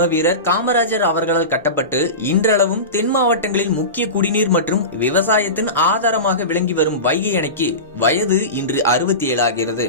கர்ம வீரர் காமராஜர் அவர்களால் கட்டப்பட்டு இன்றளவும் தென் மாவட்டங்களில் முக்கிய குடிநீர் மற்றும் விவசாயத்தின் ஆதாரமாக விளங்கி வரும் வைகை அணைக்கு வயது இன்று 67 ஆகிறது.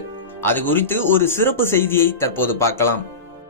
அது குறித்து ஒரு சிறப்பு செய்தியை தற்போது பார்க்கலாம்.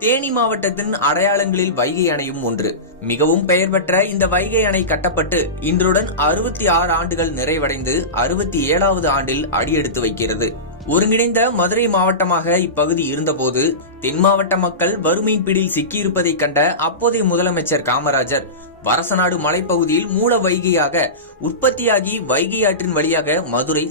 தேனி மாவட்டத்தின் அடையாளங்களில் வைகை அணையும் ஒன்று. மிகவும் பெயர் பெற்ற இந்த வைகை அணை கட்டப்பட்டு இன்றுடன் 66 ஆண்டுகள் நிறைவடைந்து 67வது ஆண்டில் அடியெடுத்து வைக்கிறது. ஒருங்கிணைந்த மதுரை மாவட்டமாக இப்பகுதி இருந்தபோது தென் மாவட்ட மக்கள் வறுமை பிடியில் சிக்கியிருப்பதை கண்ட அப்போதைய முதலமைச்சர் காமராஜர் வரசநாடு மலைப்பகுதியில் மூல வைகையாக உற்பத்தியாகி வைகை ஆற்றின் வழியாக மதுரை,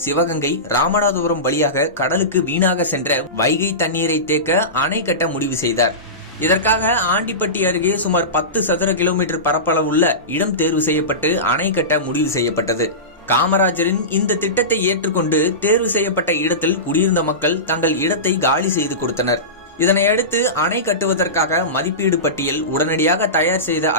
சிவகங்கை, ராமநாதபுரம் வழியாக கடலுக்கு வீணாக சென்ற வைகை தண்ணீரை தேக்க அணை கட்ட முடிவு செய்தார். இதற்காக ஆண்டிப்பட்டி அருகே சுமார் 10 சதுர கிலோமீட்டர் பரப்பளவுள்ள இடம் தேர்வு செய்யப்பட்டு அணை கட்ட முடிவு செய்யப்பட்டது. காமராஜரின் இந்த திட்டத்தை ஏற்றுக்கொண்டு தேர்வு செய்யப்பட்ட இடத்தில் குடியிருந்த மக்கள் தங்கள் இடத்தை காலி செய்து கொடுத்தனர். இதனையடுத்து அணை கட்டுவதற்காக மதிப்பீடு பட்டியல் உடனடியாக தயார் செய்த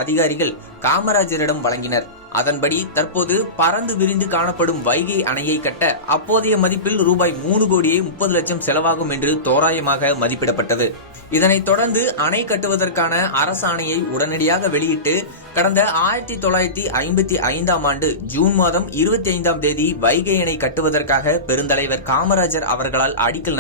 அதிகாரிகள் காமராஜரிடம் வழங்கினர். அதன்படி தற்போது பறந்து விரிந்து காணப்படும் வைகை அணையை கட்ட அப்போதைய மதிப்பில் ரூபாய் 3 கோடியே 30 லட்சம் செலவாகும் என்று தோராயமாக மதிப்பிடப்பட்டது. இதனைத் தொடர்ந்து அணை கட்டுவதற்கான அரசாணையை உடனடியாக வெளியிட்டு கடந்த 1955ஆம் ஆண்டு ஜூன் மாதம் 25ஆம் தேதி வைகை அணை கட்டுவதற்காக பெருந்தலைவர் காமராஜர் அவர்களால் அடிக்கல்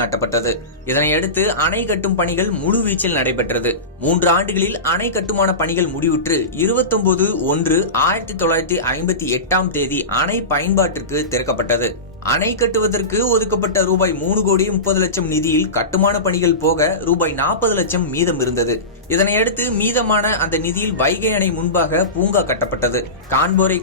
நாட்டப்பட்டது. இதனையடுத்து அணை கட்டும் பணிகள் முழுவீச்சில் நடைபெற்றது. 3 ஆண்டுகளில் அணை கட்டுமான பணிகள் முடிவுற்று 29/1/1958ஆம் தேதி அணை பயன்பாட்டிற்கு திறக்கப்பட்டது. அணை கட்டுவதற்கு ஒதுக்கப்பட்ட ரூபாய் 3 கோடி 30 லட்சம் நிதியில் கட்டுமான பணிகள் போக ரூபாய் 40 லட்சம் மீதம் இருந்தது. இதனையடுத்து மீதமான அந்த நிதியில் வைகை அணை முன்பாக பூங்கா கட்டப்பட்டது. காண்போரை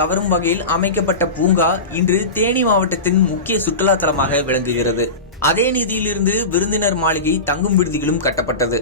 கவரும் வகையில் அமைக்கப்பட்ட பூங்கா இன்று தேனி மாவட்டத்தின் முக்கிய சுற்றுலா தலமாக விளங்குகிறது. அதே நிதியிலிருந்து விருந்தினர் மாளிகை, தங்கும் விடுதிகளும் கட்டப்பட்டது.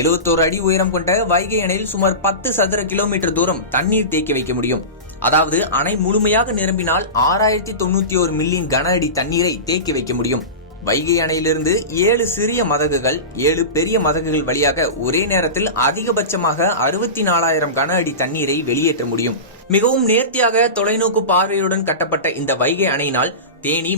71 அடி உயரம் கொண்ட வைகை அணையில் சுமார் 10 சதுர கிலோமீட்டர் தூரம் தண்ணீர் தேக்கி வைக்க முடியும். அதாவது அணை முழுமையாக நிரம்பினால் 6091 மில்லியன் கன அடி தண்ணீரை தேக்கி வைக்க முடியும். வைகை அணையிலிருந்து 7 சிறிய மதகுகள், 7 பெரிய மதகுகள் வழியாக ஒரே நேரத்தில் அதிகபட்சமாக 64,000 கன அடி தண்ணீரை வெளியேற்ற முடியும். மிகவும் நேர்த்தியாக தொலைநோக்கு பார்வையுடன் கட்டப்பட்ட இந்த வைகை அணையினால் தேனி,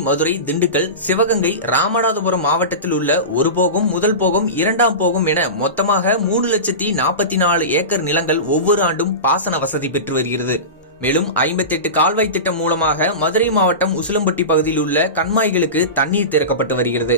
மதுரை, திண்டுக்கல், சிவகங்கை, ராமநாதபுரம் மாவட்டத்தில் உள்ள ஒரு போகம், முதல் போகம், 2ஆம் போகம் என மொத்தமாக 3,44,000 ஏக்கர் நிலங்கள் ஒவ்வொரு ஆண்டும் பாசன வசதி பெற்று வருகிறது. மேலும் 58 கால்வாய் திட்டம் மூலமாக மதுரை மாவட்டம் உசிலம்பட்டி பகுதியில் உள்ள கண்மாய்களுக்கு தண்ணீர் திறக்கப்பட்டு வருகிறது.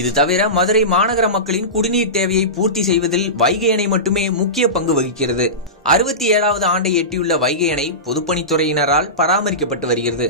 இது தவிர மதுரை மாநகர மக்களின் குடிநீர் தேவையை பூர்த்தி செய்வதில் வைகை அணை மட்டுமே முக்கிய பங்கு வகிக்கிறது. 67வது ஆண்டை எட்டியுள்ள வைகை அணை பொதுப்பணித்துறையினரால் பராமரிக்கப்பட்டு வருகிறது.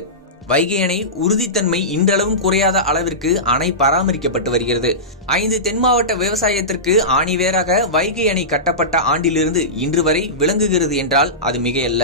வைகை அணை உறுதித்தன்மை இன்றளவும் குறையாத அளவிற்கு அணை பராமரிக்கப்பட்டு வருகிறது. 5 தென் மாவட்ட விவசாயத்திற்கு ஆணிவேராக வைகை அணை கட்டப்பட்ட ஆண்டிலிருந்து இன்று வரை விளங்குகிறது என்றால் அது மிகையல்ல.